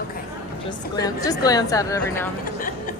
Okay. Just glance at it every now and then.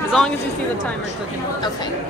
As long as you see the timer clicking. Okay.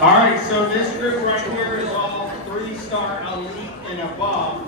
All right, so this group right here is all 3-star elite and above.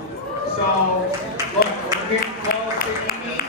So, look, we're getting close to eating,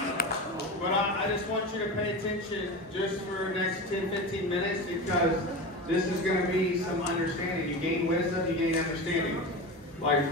but I just want you to pay attention just for the next 10-15 minutes because this is going to be some understanding. You gain wisdom, you gain understanding. Like,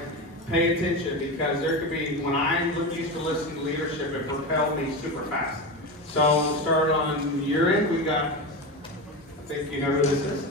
pay attention because there could be, when I used to listen to leadership, it propelled me super fast. So, we'll start on your end. We got, I think you know who this is.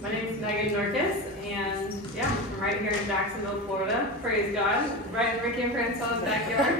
My name is Megan Dorcas, and yeah, I'm right here in Jacksonville, Florida. Praise God, right in Ricky and Francois's backyard.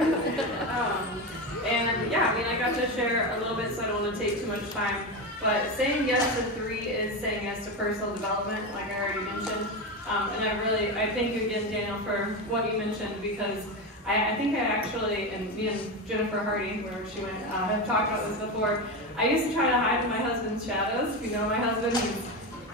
And yeah, I mean, I got to share a little bit, so I don't want to take too much time. But saying yes to 3 is saying yes to personal development, like I already mentioned. And I thank you again, Daniel, for what you mentioned because I think I actually, and me and Jennifer Hardy, where she went, have talked about this before. I used to try to hide in my husband's shadows. You know, my husband, he's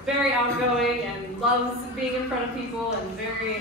very outgoing and loves being in front of people and very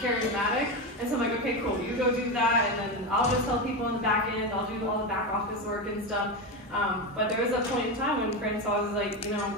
charismatic. And so I'm like, okay, cool, you go do that, and then I'll just tell people in the back end, I'll do all the back office work and stuff. But there was a point in time when Francois was like, you know,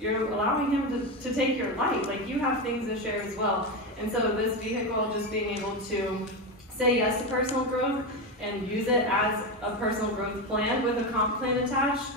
you're allowing him to take your light. Like, you have things to share as well. And so this vehicle, just being able to say yes to personal growth and use it as a personal growth plan with a comp plan attached,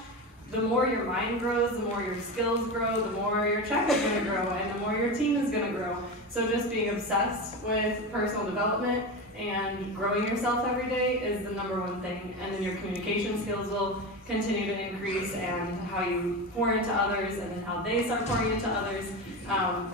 the more your mind grows, the more your skills grow, the more your check is going to grow, and the more your team is going to grow. So just being obsessed with personal development and growing yourself every day is the #1 thing. And then your communication skills will continue to increase, and how you pour into others and then how they start pouring into others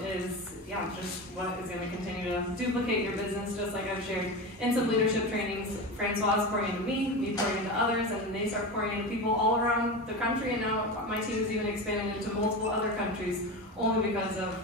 is just what is going to continue to duplicate your business, just like I've shared in some leadership trainings. Francois is pouring into me pouring into others, and they start pouring into people all around the country, and now my team is even expanding into multiple other countries only because of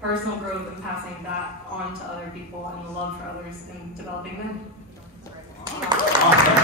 personal growth and passing that on to other people and the love for others and developing them. Awesome.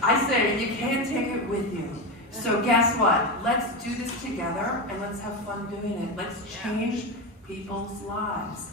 I say you can't take it with you. So guess what? Let's do this together and let's have fun doing it. Let's change people's lives.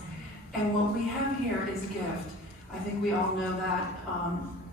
And what we have here is a gift. I think we all know that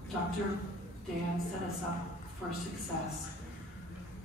Dr. Dan set us up for success.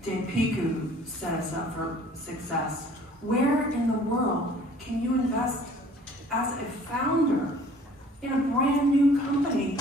Dan Piku set us up for success. Where in the world can you invest as a founder in a brand new company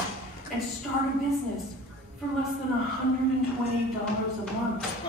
and start a business for less than $120 a month?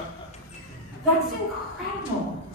That's incredible.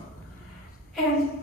And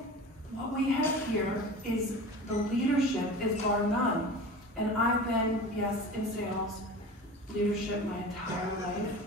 what we have here is the leadership is bar none. And I've been, yes, in sales leadership my entire life.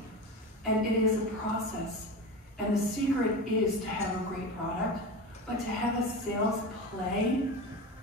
And it is a process. And the secret is to have a great product, but to have a sales play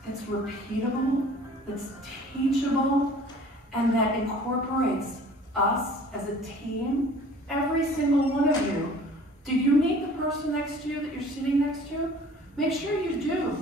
that's repeatable, that's teachable, and that incorporates us as a team, every single one of you. Did you meet the person next to you that you're sitting next to? Make sure you do.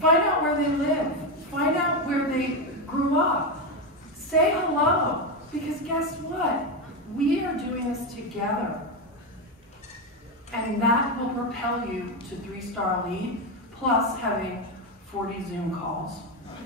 Find out where they live. Find out where they grew up. Say hello, because guess what? We are doing this together. And that will propel you to 3-star elite, plus having 40 Zoom calls,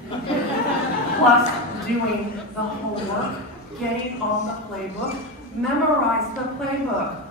plus doing the homework, getting on the playbook, memorize the playbook.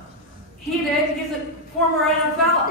He did, he's a former NFL.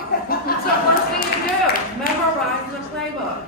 So first thing you do, memorize the playbook.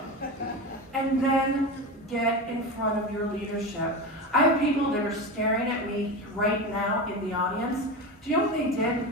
And then get in front of your leadership. I have people that are staring at me right now in the audience. Do you know what they did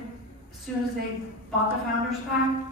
as soon as they bought the Founders Pack?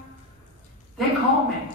They called me.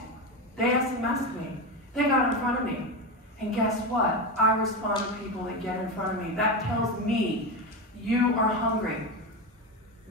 They SMS'd me. They got in front of me. And guess what? I respond to people that get in front of me. That tells me you are hungry.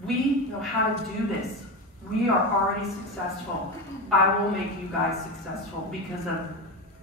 We know how to do this. We are already successful. I will make you guys successful because of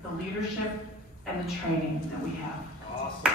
the leadership and the training that we have. Awesome.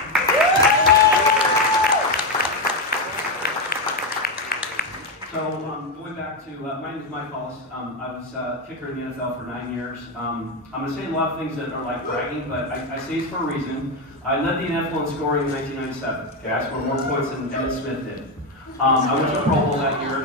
Going back to, my name is Mike Hollis. I was kicker in the NFL for 9 years. I'm going to say a lot of things that are like bragging, but I say it for a reason. I led the NFL in scoring in 1997. Okay, I scored more points than Emmett Smith did. I went to Pro Bowl that year.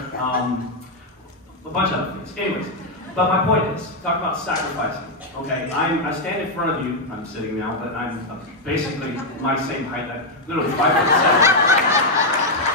A bunch of other things. Anyways, but my point is, talk about sacrificing. Okay, I stand in front of you. I'm sitting now, but I'm basically my same height. I'm literally 5'7".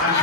I'm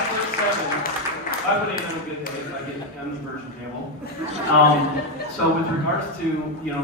5'7". I would have a good day if I get on the version table. So with regards to, you know,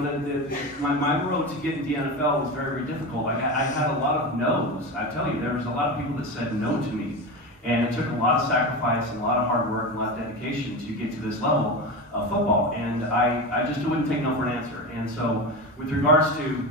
my road to getting to the NFL was very, very difficult. I had a lot of no's. I tell you, there was a lot of people that said no to me. And it took a lot of sacrifice and a lot of hard work and a lot of dedication to get to this level of football. And I just wouldn't take no for an answer. And so with regards to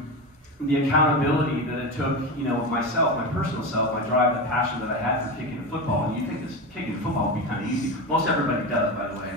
the accountability that it took, you know, of myself, my personal self, my drive, the passion that I had for kicking the football. And you think this kicking the football would be kind of easy. Most everybody does, by the way.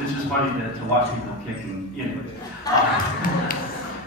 It's just funny to watch people kicking. Anyways.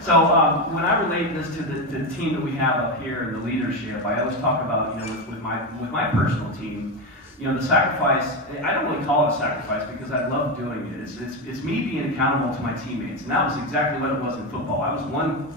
So when I relate this to the team that we have up here and the leadership, I always talk about, you know, with my personal team, you know, the sacrifice. I don't really call it a sacrifice because I love doing it. It's me being accountable to my teammates, and that was exactly what it was in football. I was one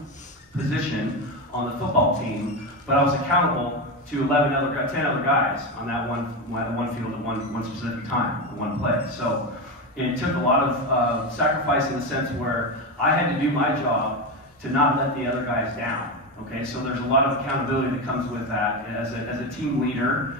position on the football team, but I was accountable to 10 other guys on that one field at one specific time, one play. So it took a lot of sacrifice in the sense where I had to do my job to not let the other guys down. Okay, so there's a lot of accountability that comes with that as a team leader.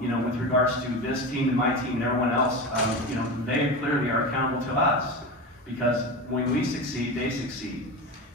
You know, with regards to this team and my team and everyone else, you know, they clearly are accountable to us because when we succeed, they succeed.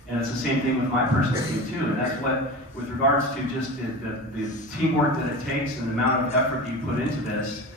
And it's the same thing with my personal team too. And that's what, with regards to just the teamwork that it takes and the amount of effort you put into this,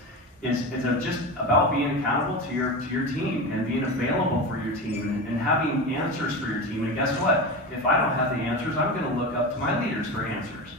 is just about being accountable to your team and being available for your team and having answers for your team. And guess what? If I don't have the answers, I'm going to look up to my leaders for answers.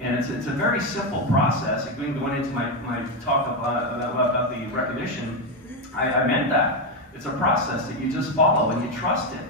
And it's a very simple process. Going into my talk about the recognition, I meant that. It's a process that you just follow and you trust it.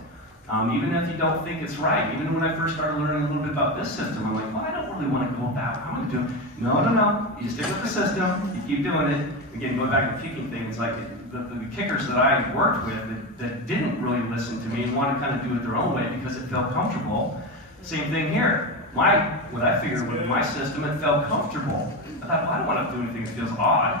Even if you don't think it's right. Even when I first started learning a little bit about this system, I'm like, well, I don't really want to go about it. I'm going to do it. No. You stick with the system. You keep doing it. Again, going back to the kicking thing, it's like the kickers that I worked with that didn't really listen to me and wanted to kind of do it their own way because it felt comfortable. Same thing here. What I figured with my system, it felt comfortable. I thought, well, I don't want to do anything that feels odd.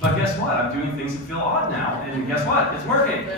But guess what? I'm doing things that feel odd now. And guess what? It's working.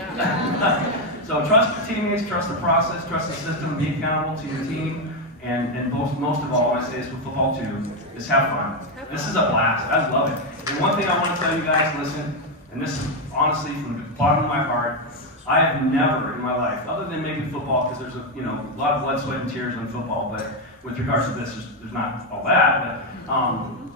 So trust your teammates, trust the process, trust the system, be accountable to your team, and most of all, I say this with football too, is have fun. This is a blast. I love it. And one thing I want to tell you guys, listen, and this is honestly from the bottom of my heart, I have never in my life, other than maybe football, because there's a lot of blood, sweat, and tears on football, but with regards to this, there's not all that, but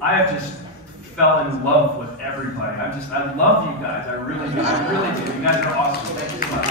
I have just fell in love with everybody. I love you guys. I really do. I really do. You guys are awesome. Thank you so much.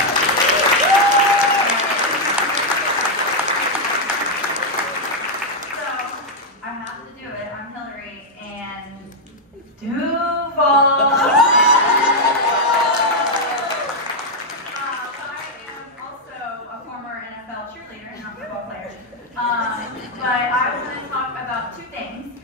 But I was going to talk about two things.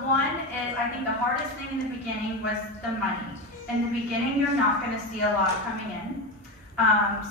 One is, I think the hardest thing in the beginning was the money. In the beginning, you're not going to see a lot coming in.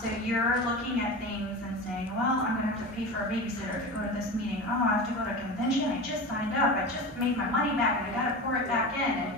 So you're looking at things and saying, well, I'm going to have to pay for a babysitter to go to this meeting. Oh, I have to go to a convention. I just signed up. I just made my money back and I got to pour it back in. And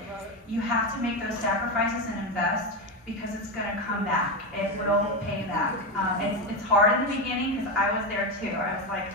you have to make those sacrifices and invest because it's going to come back. It will pay back. It's hard in the beginning because I was there too. I was like,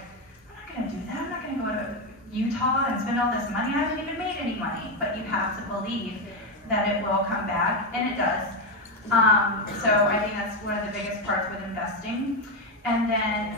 I'm not going to do that. I'm not going to go to Utah and spend all this money. I haven't even made any money. But you have to believe that it will come back, and it does. So I think that's one of the biggest parts with investing. And then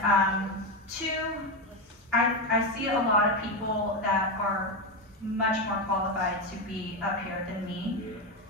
two, I see a lot of people that are much more qualified to be up here than me,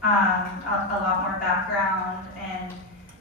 a lot more background, and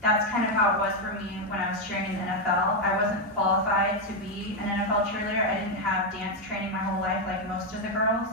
that's kind of how it was for me when I was cheering in the NFL. I wasn't qualified to be an NFL cheerleader. I didn't have dance training my whole life like most of the girls,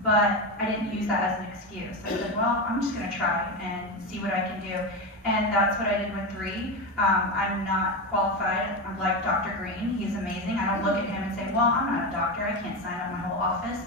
but I didn't use that as an excuse. I said, well, I'm just going to try and see what I can do. And that's what I did with 3. I'm not qualified. I'm like Dr. Green. He's amazing. I don't look at him and say, well, I'm not a doctor. I can't sign up my whole office.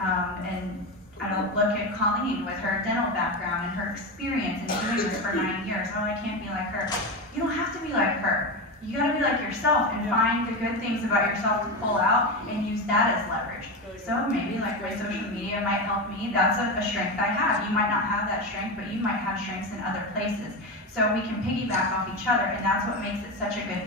And I don't look at Colleen with her dental background and her experience in doing this for 9 years. Oh, I can't be like her. You don't have to be like her. You gotta be like yourself and find the good things about yourself to pull out and use that as leverage. So maybe like my social media might help me. That's a strength I have. You might not have that strength, but you might have strengths in other places. So we can piggyback off each other, and that's what makes it such a good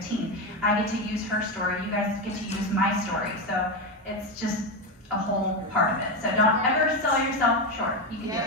team. I get to use her story. You guys get to use my story. So it's just a whole part of it. So don't ever sell yourself short. You can do it.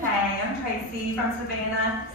Hey, I'm Tracy from Savannah.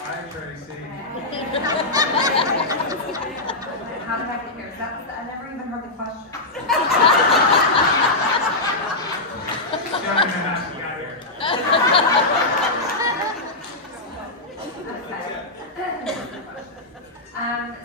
Hi, Tracy. How did I get here? I never even heard the question.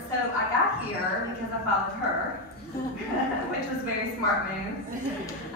So I got here because I followed her, which was a very smart move.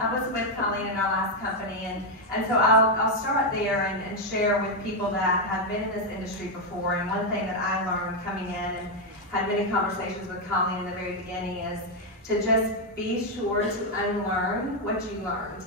I was with Colleen in our last company, and so I'll start there and share with people that have been in this industry before. And one thing that I learned coming in and had many conversations with Colleen in the very beginning is to just be sure to unlearn what you learned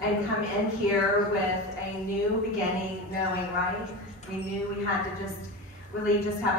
and come in here with a new beginning, knowing, right? We knew we had to just really just have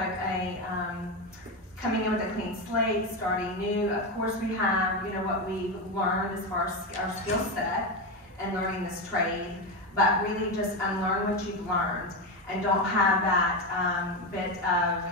coming in with a clean slate, starting new. Of course, we have, what we learned as far as our skill set and learning this trade, but really just unlearn what you've learned and don't have that bit of,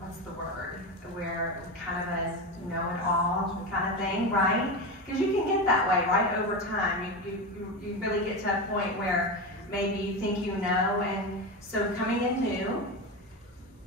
what's the word, where kind of a know-it-all kind of thing, right? Because you can get that way, right, over time. You really get to a point where maybe you think you know, and so coming in new,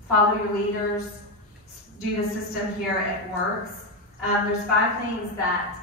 follow your leaders, do the system here, it works. There's 5 things that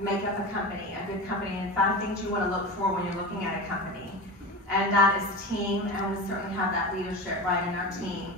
make up a company, a good company, and 5 things you want to look for when you're looking at a company. And that is team, and we certainly have that leadership right in our team.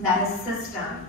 That is system.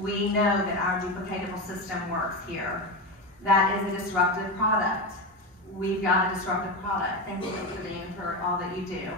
We know that our duplicatable system works here. That is a disruptive product. We've got a disruptive product. Thank you, Dean, for all that you do.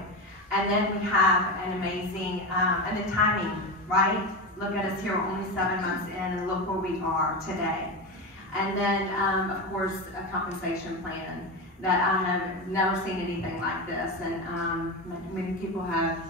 And then we have an amazing, and the timing, right? Look at us here, we're only 7 months in, and look where we are today. And then, of course, a compensation plan that I have never seen anything like this. And many people have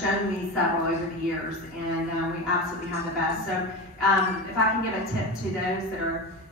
shown me several over the years, and we absolutely have the best. So if I can give a tip to those that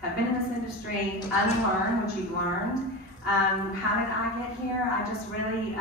have been in this industry, unlearn what you've learned. How did I get here? I just really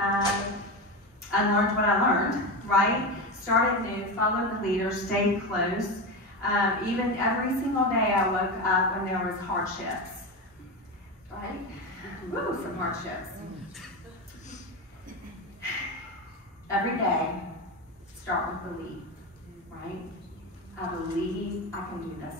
unlearned what I learned, right? Started new, followed the leader, stayed close. Even every single day I woke up when there was hardships, right? Woo, some hardships. Every day, start with belief, right? I believe I can do this.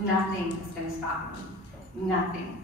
Nothing is going to stop me. Nothing.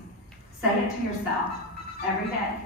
Say it to yourself every day.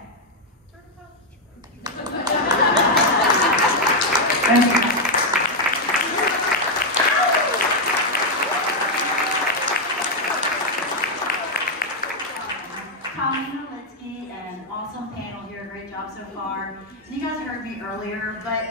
So far, and you guys heard me earlier, but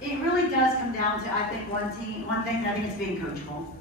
it really does come down to, I think, one thing, I think it's being coachable.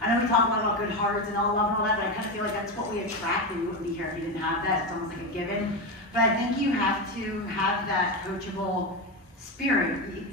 I know we talk a lot about good hearts and all love and all that, but I kind of feel like that's what we attract, and we wouldn't be here if you didn't have that. It's almost like a given. But I think you have to have that coachable spirit,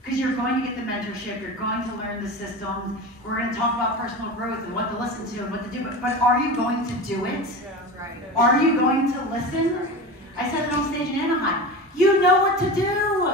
because you're going to get the mentorship, you're going to learn the systems, we're going to talk about personal growth and what to listen to and what to do, but are you going to do it? Yeah, right. Are you going to listen? I said it on stage in Anaheim. You know what to do.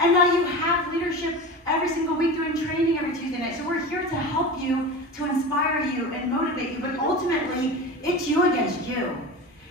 And now you have leadership every single week doing training every Tuesday night. So we're here to help you, to inspire you and motivate you. But ultimately, it's you against you.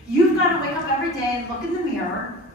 You've got to wake up every day, look in the mirror,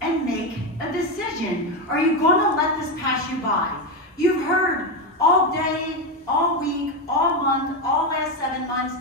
and make a decision. Are you going to let this pass you by? You've heard all day, all week, all month, all last 7 months.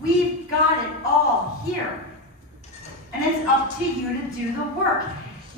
We've got it all here. And it's up to you to do the work.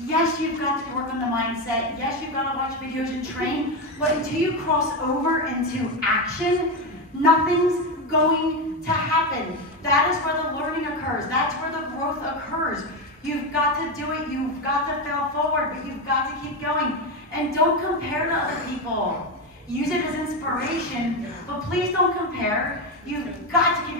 Yes, you've got to work on the mindset. Yes, you've got to watch videos and train. But until you cross over into action, nothing's going to happen. That is where the learning occurs. That's where the growth occurs. You've got to do it. You've got to fail forward, but you've got to keep going. And don't compare to other people. Use it as inspiration, but please don't compare. You've got to give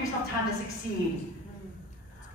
yourself time to succeed.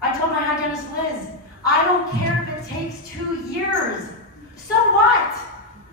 I told my hygienist Liz, I don't care if it takes 2 years. So what?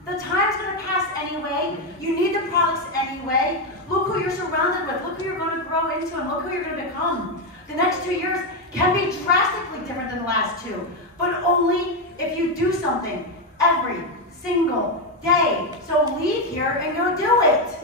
The time's going to pass anyway. You need the products anyway. Look who you're surrounded with. Look who you're going to grow into, and look who you're going to become. The next 2 years can be drastically different than the last 2, but only if you do something every single day. So leave here and go do it.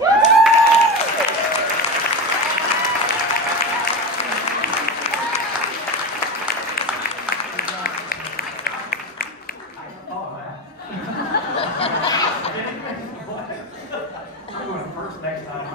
I'm going first next time.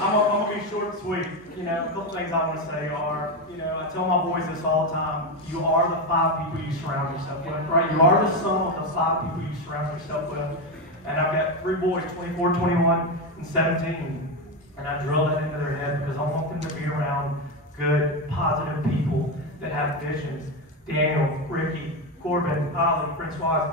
I'm going to be short and sweet. You know, a couple things I want to say are, you know, I tell my boys this all the time. You are the 5 people you surround yourself with, right? You are the sum of the 5 people you surround yourself with. And I've got 3 boys, 24, 21, and 17. And I drill that into their head because I want them to be around good, positive people that have visions. Daniel, Ricky, Corbin, Ollie, Francois,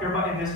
everybody in this,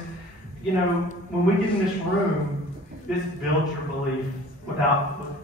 you know, when we get in this room, this builds your belief without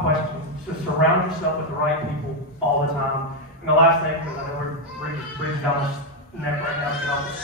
question. So surround yourself with the right people all the time. And the last thing, because I know Ricky's breathing down his neck right now to get off the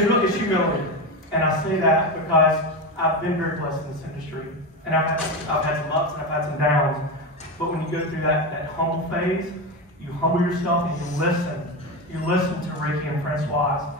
stage, is humility. And I say that because I've been very blessed in this industry. And I've had some ups and I've had some downs. But when you go through that humble phase, you humble yourself and you listen. You listen to Ricky and Francois.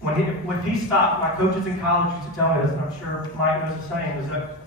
When he stopped, my coaches in college used to tell me this, and I'm sure Mike knows the same, is that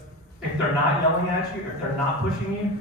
if they're not yelling at you, if they're not pushing you,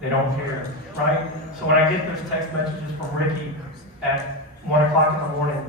they don't care, right? So when I get those text messages from Ricky at 1 o'clock in the morning,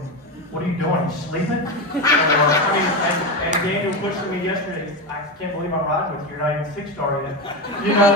what are you doing? You sleeping? And Daniel pushed me yesterday. I can't believe I'm riding with you. You're not even 6-star yet. You know,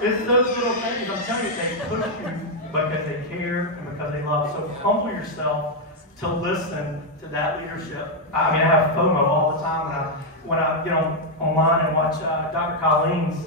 it's those little things. I'm telling you, they push you because they care and because they love. So humble yourself to listen to that leadership. I mean, I have FOMO all the time when I get online and watch Dr. Colleen's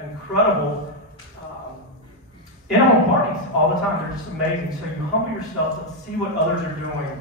incredible in-home parties all the time. They're just amazing. So you humble yourself to see what others are doing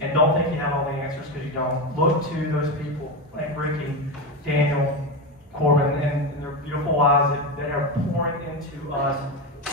and don't think you have all the answers because you don't. Look to those people like Ricky, Daniel, Corbin, and their beautiful wives that are pouring into us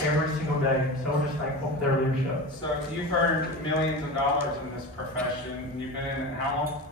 every single day. So we're just thankful for their leadership. So you've earned millions of dollars in this profession. You've been in it how long?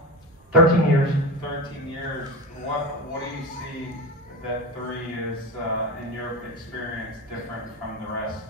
13 years. 13 years. What do you see that 3 is, in your experience, different from the rest?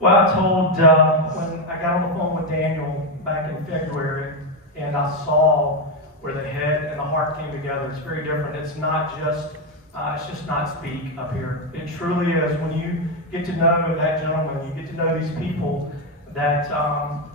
Well, I told, when I got on the phone with Daniel back in February, and I saw where the head and the heart came together. It's very different. It's just not speak up here. It truly is. When you get to know that gentleman, you get to know these people, that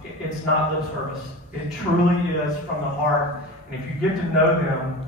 it's not lip service. It truly is from the heart. And if you get to know them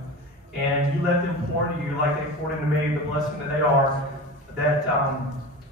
and you let them pour into you like they poured into me, the blessing that they are, that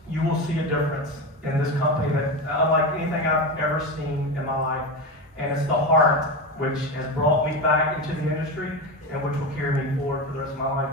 you will see a difference in this company that unlike anything I've ever seen in my life. And it's the heart which has brought me back into the industry and which will carry me forward for the rest of my life.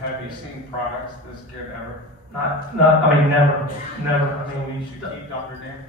Have you seen products this good ever? Never. I mean, You should keep Dr. Dan.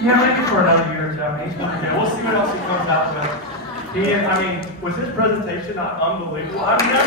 Yeah, maybe for another year or 2. I mean, he's pretty good. We'll see what else he comes out with. Was his presentation not unbelievable? I've never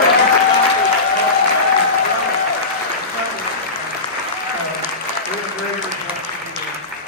it was great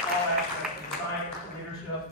all aspects of science, leadership,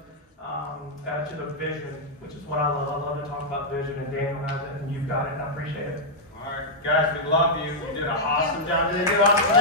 to the vision, which is what I love. I love to talk about vision, and Daniel has it, and you've got it, and I appreciate it. All right, guys, we love you. You did an awesome job. Did you do an awesome job?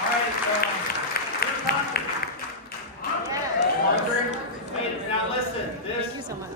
All right, now listen, this. Thank you so much.